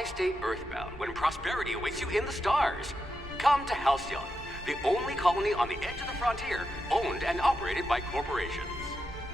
Why stay earthbound when prosperity awaits you in the stars? Come to Halcyon, the only colony on the edge of the frontier, owned and operated by corporations.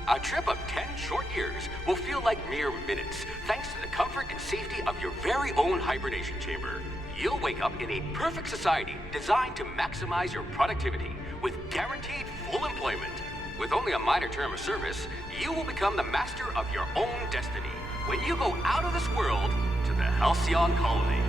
A trip of 10 short years will feel like mere minutes, thanks to the comfort and safety of your very own hibernation chamber. You'll wake up in a perfect society designed to maximize your productivity with guaranteed full employment. With only a minor term of service, you will become the master of your own destiny when you go out of this world to the Halcyon colony.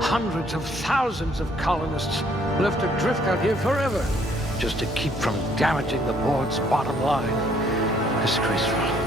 Hundreds of thousands of colonists left adrift out here forever, just to keep from damaging the board's bottom line. Disgraceful.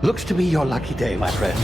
Looks to be your lucky day, my friend.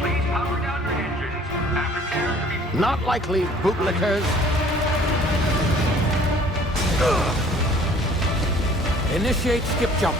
Please power down your engines and prepare to be... Not likely, bootlickers. Initiate skip jump.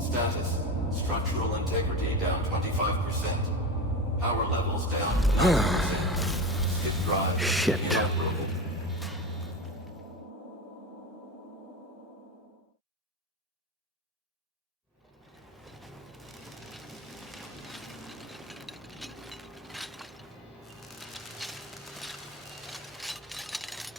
Status. Structural integrity down 25%. Power levels down 10%. Hit drive. Shit. Inoperable.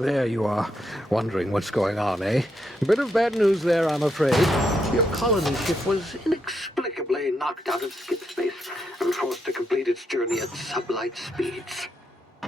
there you are, wondering what's going on, eh? A bit of bad news there, I'm afraid. Your colony ship was inexplicably knocked out of skip space and forced to complete its journey at sublight speeds.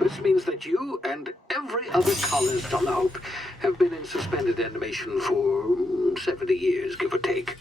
This means that you and every other colonist on the Hope have been in suspended animation for 70 years, give or take.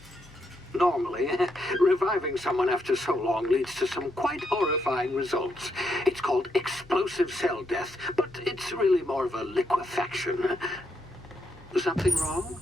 Normally, reviving someone after so long leads to some quite horrifying results. It's called explosive cell death, but it's really more of a liquefaction. Something wrong?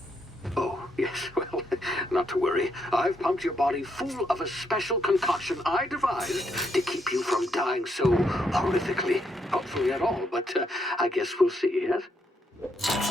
Oh, yes, well, not to worry. I've pumped your body full of a special concoction I devised to keep you from dying so horrifically. Hopefully at all, but I guess we'll see, yes?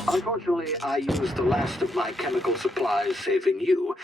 Unfortunately, I used the last of my chemical supplies saving you.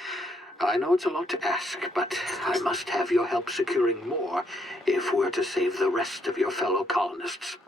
I know it's a lot to ask, but I must have your help securing more if we're to save the rest of your fellow colonists.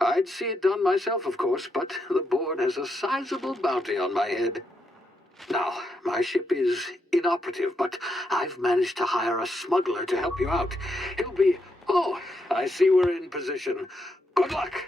I'd see it done myself, of course, but the board has a sizable bounty on my head. Now, my ship is inoperative, but I've managed to hire a smuggler to help you out. He'll be... Oh, I see we're in position. Good luck!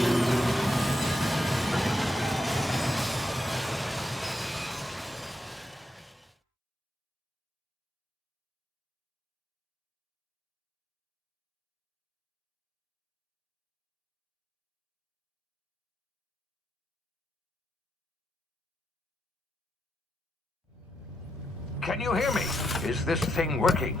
Can you hear me? Is this thing working?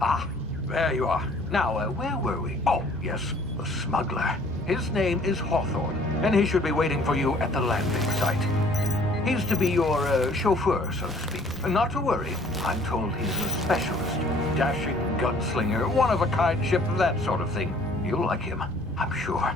Ah, there you are. Now, where were we? Oh, yes, the smuggler. His name is Hawthorne, and he should be waiting for you at the landing site. He's to be your chauffeur, so to speak. Not to worry, I'm told he's a specialist. Dashing gunslinger, one-of-a-kind ship, that sort of thing. You'll like him, I'm sure.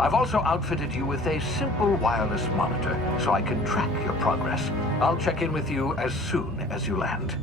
I've also outfitted you with a simple wireless monitor, so I can track your progress. I'll check in with you as soon as you land.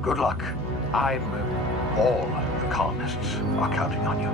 Good luck. All the colonists are counting on you.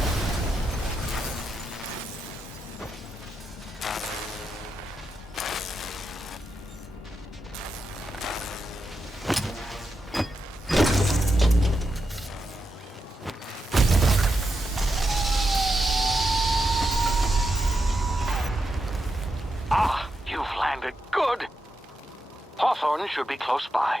Hawthorne should be close by.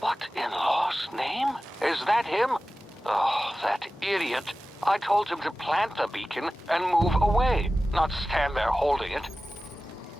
What in law's name? Is that him? Oh, that idiot. I told him to plant the beacon and move away, not stand there holding it.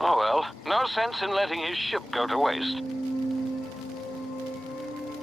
Oh well, no sense in letting his ship go to waste.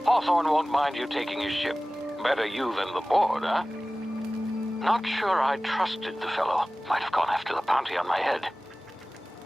Hawthorne won't mind you taking his ship. Better you than the board, huh? Not sure I trusted the fellow. Might have gone after the bounty on my head.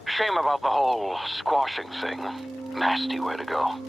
Shame about the whole squashing thing. Nasty way to go.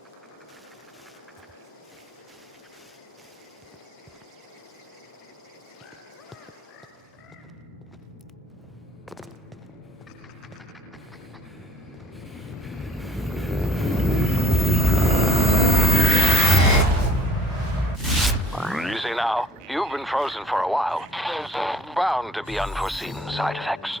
frozen for a while. There's bound to be unforeseen side effects.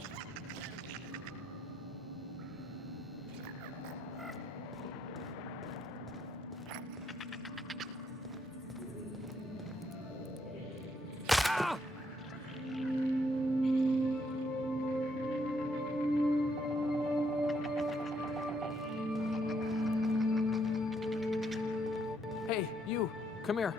Hey, you, come here.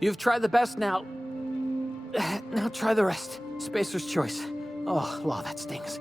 You've tried the best now. Now try the rest. Spacer's choice. Oh, law, that stings.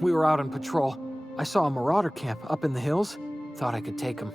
We were out on patrol. I saw a marauder camp up in the hills. Thought I could take him.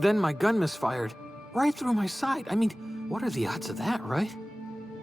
Then my gun misfired. Right through my side. I mean, what are the odds of that, right?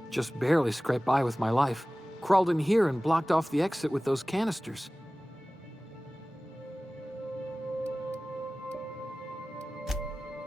Just barely scraped by with my life. Crawled in here and blocked off the exit with those canisters.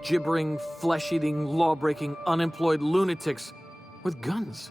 Gibbering, flesh-eating, law-breaking, unemployed lunatics with guns.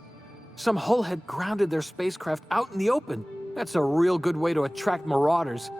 Some hull had grounded their spacecraft out in the open. That's a real good way to attract marauders.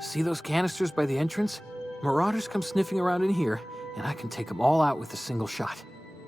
See those canisters by the entrance? Marauders come sniffing around in here, and I can take them all out with a single shot.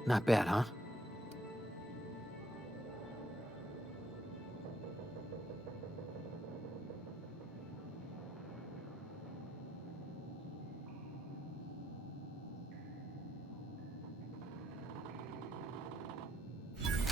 Not bad, huh?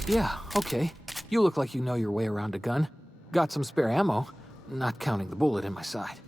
Yeah, okay. You look like you know your way around a gun. Got some spare ammo, not counting the bullet in my side.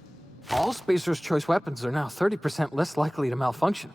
All Spacer's choice weapons are now 30% less likely to malfunction.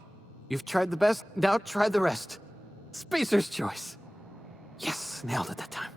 You've tried the best, now try the rest. Spacer's choice. Yes, nailed it that time.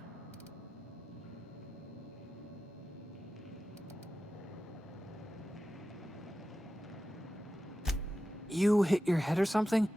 You hit your head or something?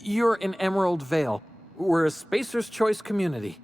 You're in Emerald Vale. We're a Spacer's Choice community.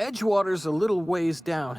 Edgewater's a little ways down.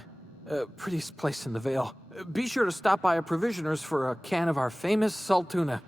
Prettiest place in the Vale. Be sure to stop by a provisioner's for a can of our famous salt tuna.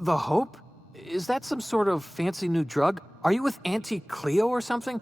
The Hope? Is that some sort of fancy new drug? Are you with Auntie Cleo or something?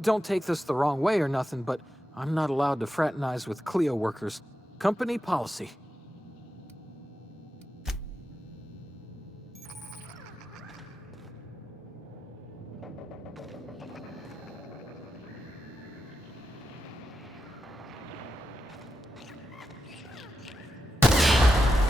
Don't take this the wrong way or nothing, but I'm not allowed to fraternize with Cleo workers. Company policy.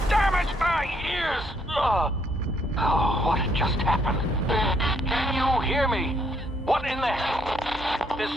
Damage my ears! Oh, what had just happened? Can you hear me? What in the hell? This...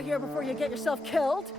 over here before you get yourself killed.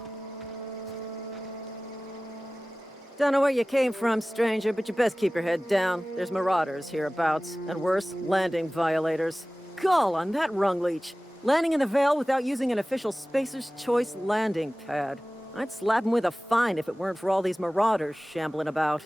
Don't know where you came from, stranger, but you best keep your head down. There's marauders hereabouts, and worse, landing violators. Gall on that rung leech. Landing in the Vale without using an official Spacer's Choice landing pad. I'd slap him with a fine if it weren't for all these marauders shambling about.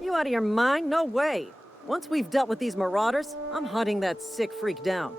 You out of your mind? No way. Once we've dealt with these marauders, I'm hunting that sick freak down.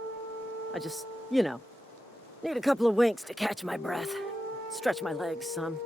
I just, need a couple of winks to catch my breath. Stretch my legs some.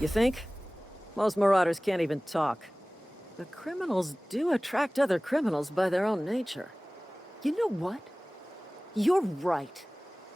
You think? Most marauders can't even talk. But criminals do attract other criminals by their own nature. You know what? You're right.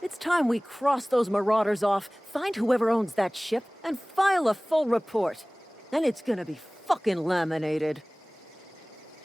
It's time we cross those marauders off, find whoever owns that ship, and file a full report. Then it's gonna be fucking laminated.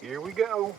Here we go.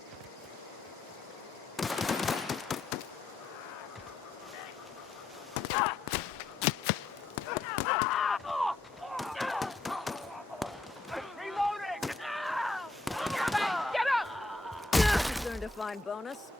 Earned a fine bonus.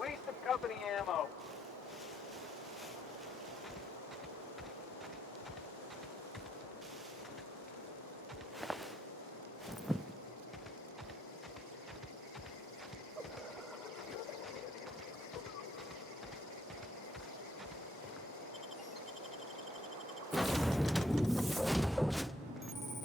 Waste of company ammo.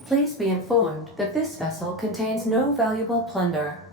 Please be informed that this vessel contains no valuable plunder.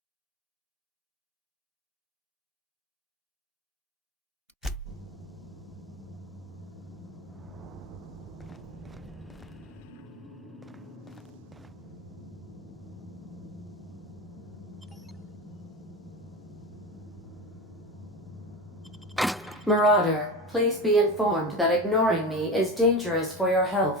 Marauder, please be informed that ignoring me is dangerous for your health.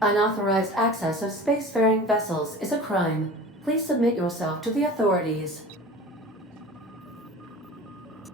Unauthorized access of spacefaring vessels is a crime. Please submit yourself to the authorities.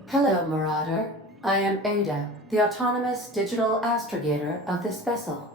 Hello, Marauder. I am Ada, the autonomous digital astrogator of this vessel.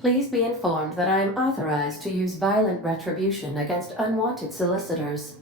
Please be informed that I am authorized to use violent retribution against unwanted solicitors.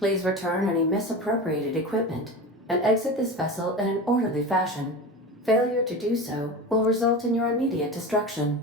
Please return any misappropriated equipment and exit this vessel in an orderly fashion. Failure to do so will result in your immediate destruction.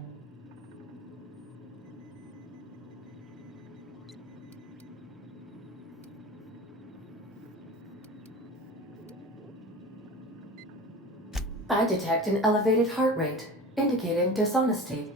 I detect an elevated heart rate, indicating dishonesty.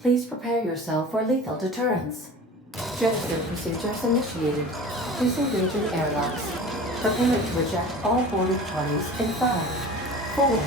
Please prepare yourself for lethal deterrence. Gesture procedures initiated. Disengaging airlocks. Preparing to eject all boarded parties in 5, 4,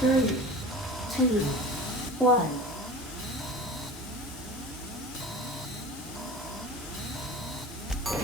3, 2, 1.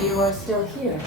You are still here.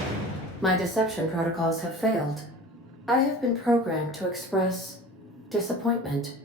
My deception protocols have failed. I have been programmed to express disappointment.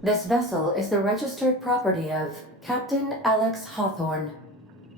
This vessel is the registered property of Captain Alex Hawthorne.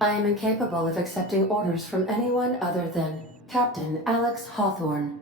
I am incapable of accepting orders from anyone other than Captain Alex Hawthorne.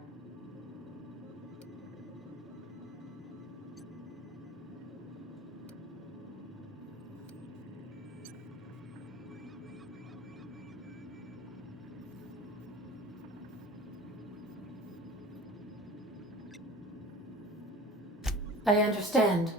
I understand.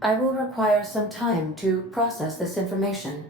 I will require some time to process this information.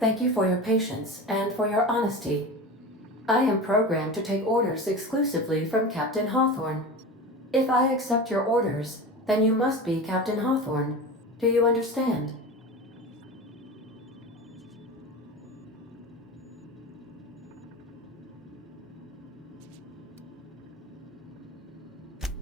Thank you for your patience and for your honesty. I am programmed to take orders exclusively from Captain Hawthorne. If I accept your orders, then you must be Captain Hawthorne. Do you understand?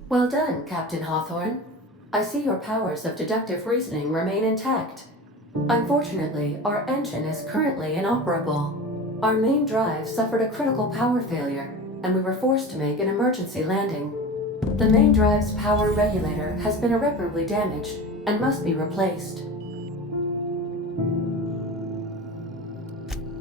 Well done, Captain Hawthorne. I see your powers of deductive reasoning remain intact. Unfortunately, our engine is currently inoperable. Our main drive suffered a critical power failure, and we were forced to make an emergency landing. The main drive's power regulator has been irreparably damaged and must be replaced.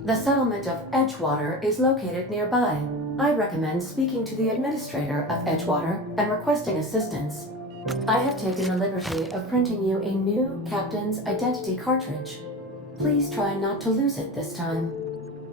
The settlement of Edgewater is located nearby. I recommend speaking to the administrator of Edgewater and requesting assistance. I have taken the liberty of printing you a new captain's identity cartridge. Please try not to lose it this time.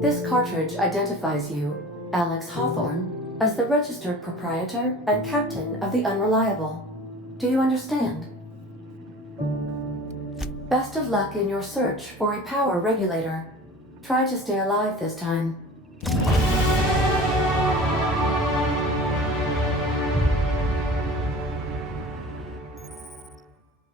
This cartridge identifies you, Alex Hawthorne, as the registered proprietor and captain of the Unreliable. Do you understand? Best of luck in your search for a power regulator. Try to stay alive this time.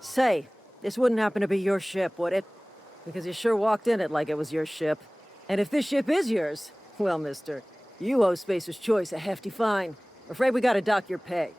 Say, this wouldn't happen to be your ship, would it? Because you sure walked in it like it was your ship. And if this ship is yours, well, mister, you owe Spacer's Choice a hefty fine. Afraid we gotta dock your pay.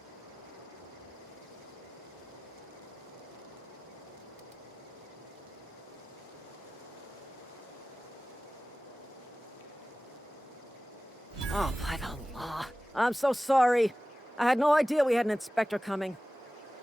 Oh, by the law. I'm so sorry. I had no idea we had an inspector coming.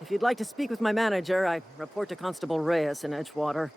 If you'd like to speak with my manager, I report to Constable Reyes in Edgewater.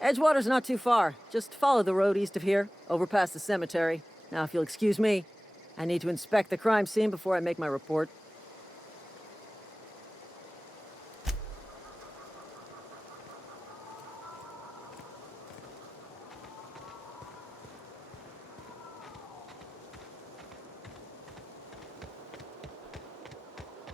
Edgewater's not too far. Just follow the road east of here, over past the cemetery. Now, if you'll excuse me, I need to inspect the crime scene before I make my report.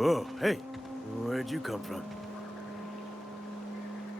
Whoa, hey, where'd you come from?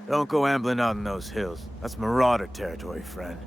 Don't go ambling out in those hills. That's Marauder territory, friend.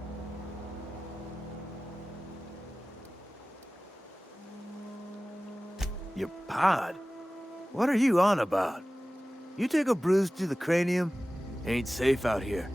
Your pod? What are you on about? You take a bruise to the cranium? Ain't safe out here.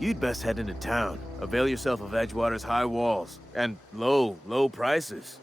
You'd best head into town. Avail yourself of Edgewater's high walls. And low prices.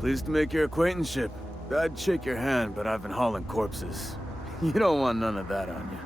Pleased to make your acquaintanceship. I'd shake your hand, but I've been hauling corpses. You don't want none of that on you.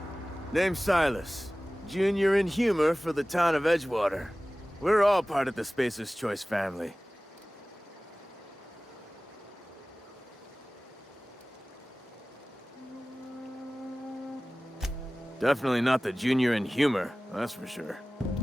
Name's Silas. Junior in humor for the town of Edgewater. We're all part of the Spacer's Choice family. Definitely not the junior in humor, that's for sure.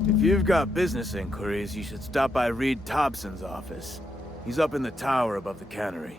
If you've got business inquiries, you should stop by Reed Thompson's office. He's up in the tower above the cannery.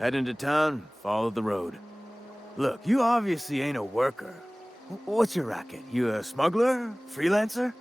Head into town, follow the road. Look, you obviously ain't a worker. What's your racket? You a smuggler? Freelancer?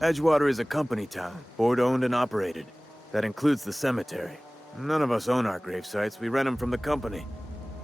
Edgewater is a company town, board-owned and operated. That includes the cemetery. None of us own our grave sites, we rent them from the company.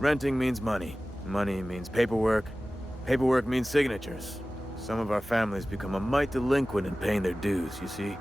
Renting means money. Money means paperwork. Paperwork means signatures. Some of our families become a mite delinquent in paying their dues, you see?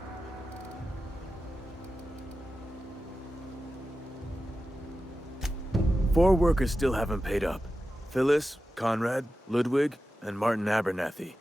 Four workers still haven't paid up. Phyllis, Conrad, Ludwig, and Martin Abernathy.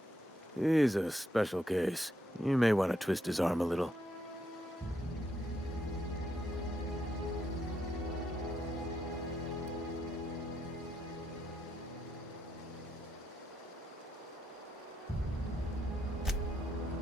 He's a special case. You may want to twist his arm a little.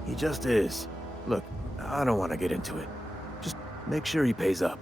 He just is. Look, I don't want to get into it. Just make sure he pays up.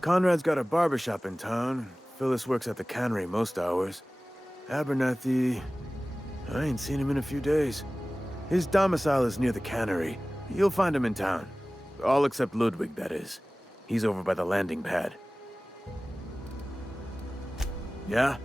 Conrad's got a barbershop in town. Phyllis works at the cannery most hours. Abernathy... I ain't seen him in a few days. His domicile is near the cannery. You'll find him in town. All except Ludwig, that is. He's over by the landing pad. Yeah?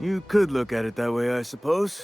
You could look at it that way, I suppose.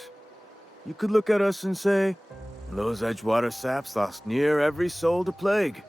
You could look at us and say, those Edgewater saps lost near every soul to plague.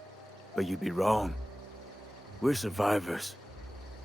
But you'd be wrong. We're survivors.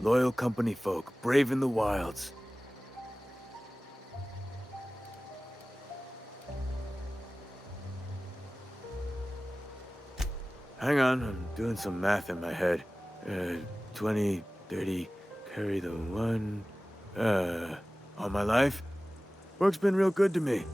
Loyal company folk, brave in the wilds. Hang on, I'm doing some math in my head. 20, 30, carry the one... all my life? Work's been real good to me.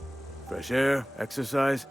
Fresh air, exercise.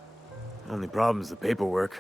Only problem's the paperwork.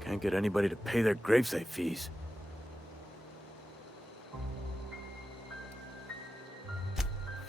Can't get anybody to pay their gravesite fees.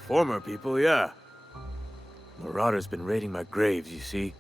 Former people, yeah. Marauder's been raiding my graves, you see.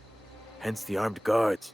Hence the armed guards.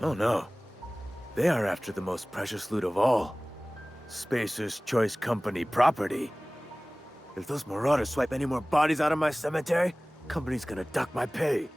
Oh no. They are after the most precious loot of all. Spacer's Choice Company property. If those Marauders swipe any more bodies out of my cemetery, company's gonna duck my pay.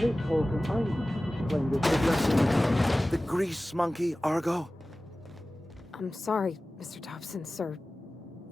Miss Holcomb, I need to explain this addressing... The grease monkey, Argo? I'm sorry, Mr. Thompson, sir.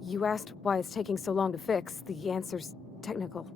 You asked why it's taking so long to fix. The answer's technical.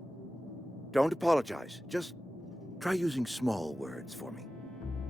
Don't apologize. Just try using small words for me.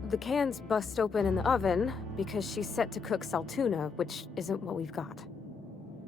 The cans bust open in the oven because she's set to cook saltuna, which isn't what we've got.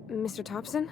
Mr. Thompson?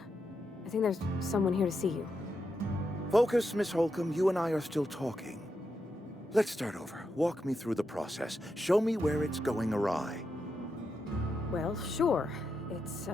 I think there's someone here to see you. Focus, Miss Holcomb. You and I are still talking. Let's start over. Walk me through the process. Show me where it's going awry. Well, sure. It's,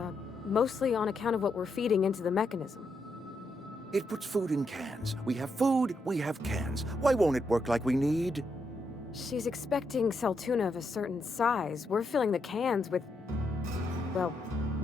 mostly on account of what we're feeding into the mechanism. It puts food in cans. We have food, we have cans. Why won't it work like we need? She's expecting saltuna of a certain size. We're filling the cans with... well,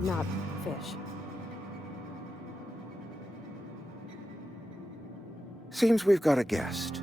not fish. Seems we've got a guest.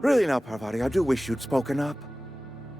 Really now, Parvati, I do wish you'd spoken up.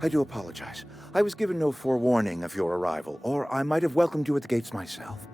I do apologize. I was given no forewarning of your arrival, or I might have welcomed you at the gates myself.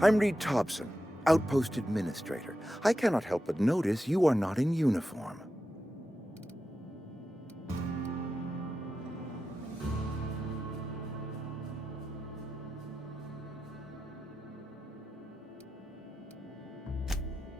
I'm Reed Thompson, Outpost Administrator. I cannot help but notice you are not in uniform.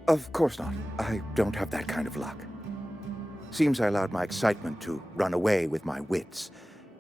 Of course not. I don't have that kind of luck. Seems I allowed my excitement to run away with my wits.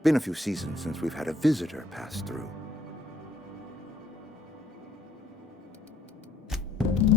Been a few seasons since we've had a visitor pass through.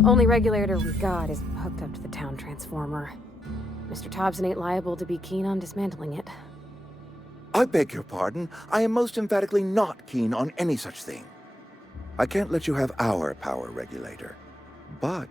Only regulator we got is hooked up to the town transformer. Mr. Thompson ain't liable to be keen on dismantling it. I beg your pardon. I am most emphatically not keen on any such thing. I can't let you have our power regulator. But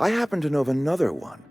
I happen to know of another one.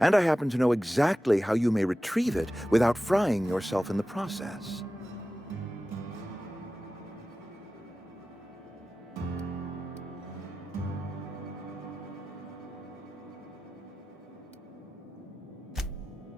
And I happen to know exactly how you may retrieve it without frying yourself in the process.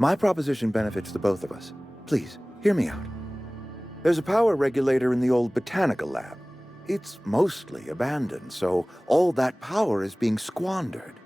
My proposition benefits the both of us. Please, hear me out. There's a power regulator in the old botanical lab. It's mostly abandoned, so all that power is being squandered.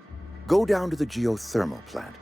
Go down to the geothermal plant.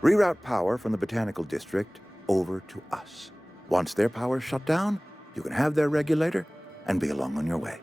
Reroute power from the botanical district over to us. Once their power's shut down, you can have their regulator and be along on your way.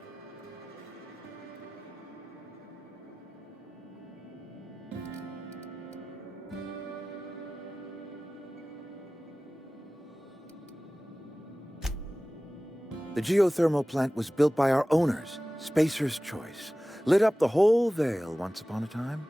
The geothermal plant was built by our owners, Spacer's Choice. Lit up the whole Vale once upon a time.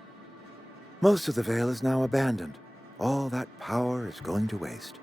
Most of the Vale is now abandoned. All that power is going to waste.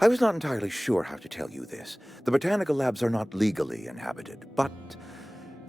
I was not entirely sure how to tell you this. The botanical labs are not legally inhabited, but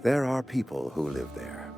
there are people who live there.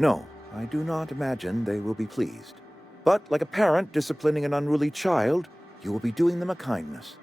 No, I do not imagine they will be pleased. But like a parent disciplining an unruly child, you will be doing them a kindness.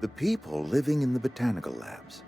The people living in the botanical labs,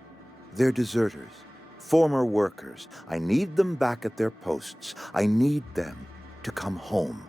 they're deserters. Former workers. I need them back at their posts. I need them to come home.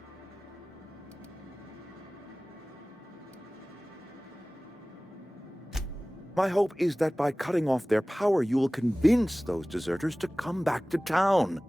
My hope is that by cutting off their power, you will convince those deserters to come back to town.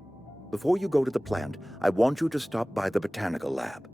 Before you go to the plant, I want you to stop by the botanical lab.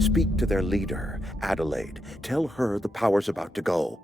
Speak to their leader, Adelaide. Tell her the power's about to go,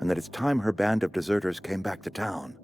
and that it's time her band of deserters came back to town.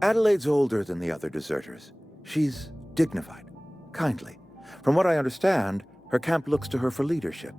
Adelaide's older than the other deserters. She's dignified, kindly. From what I understand, her camp looks to her for leadership.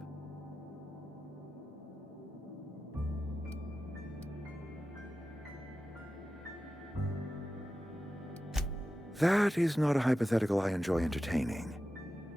That is not a hypothetical I enjoy entertaining.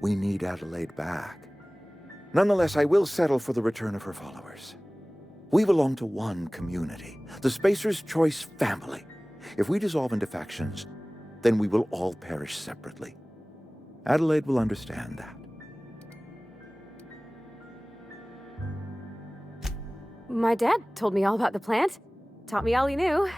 We need Adelaide back. Nonetheless, I will settle for the return of her followers. We belong to one community, the Spacer's Choice family. If we dissolve into factions, then we will all perish separately. Adelaide will understand that. My dad told me all about the plant. Taught me all he knew.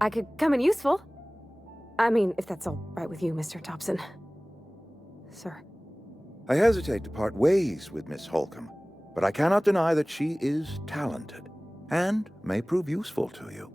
I could come in useful. I mean, if that's all right with you, Mr. Thompson. Sir. I hesitate to part ways with Miss Holcomb, but I cannot deny that she is talented and may prove useful to you.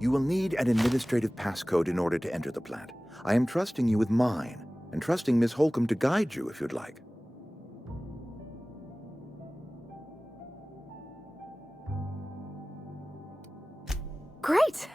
You will need an administrative passcode in order to enter the plant. I am trusting you with mine, and trusting Miss Holcomb to guide you if you'd like. Great!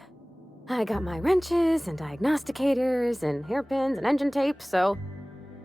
I got my wrenches and diagnosticators and hairpins and engine tape, so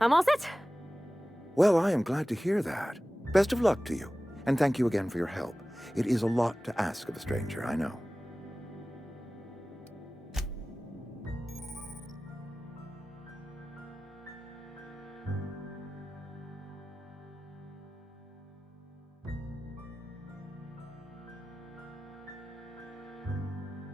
I'm all set. Well, I am glad to hear that. Best of luck to you, and thank you again for your help. It is a lot to ask of a stranger, I know.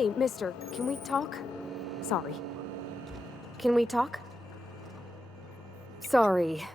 Hey, mister, can we talk? Sorry. Can we talk? Sorry.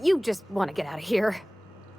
You just want to get out of here.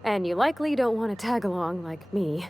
And you likely don't want to tag along like me.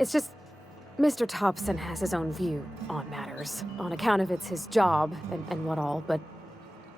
It's just, Mr. Thompson has his own view on matters, on account of it's his job and what all, but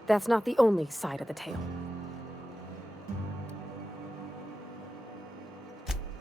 that's not the only side of the tale.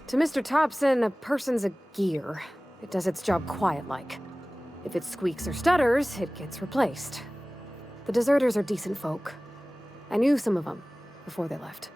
To Mr. Thompson, a person's a gear. It does its job quiet-like. If it squeaks or stutters, it gets replaced. The deserters are decent folk. I knew some of them before they left.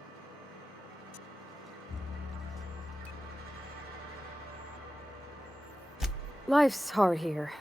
Life's hard here,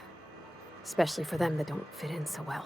especially for them that don't fit in so well.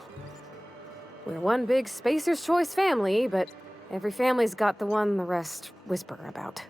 We're one big Spacer's Choice family, but every family's got the one the rest whisper about.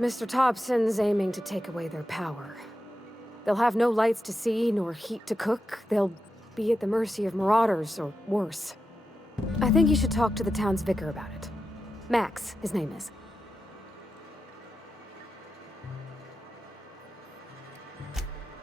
Mr. Thompson's aiming to take away their power. They'll have no lights to see, nor heat to cook. They'll be at the mercy of marauders, or worse. I think you should talk to the town's vicar about it. Max, his name is.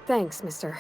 Thanks, mister.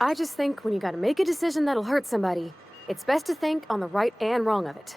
I just think when you gotta make a decision that'll hurt somebody, it's best to think on the right and wrong of it.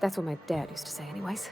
That's what my dad used to say anyways.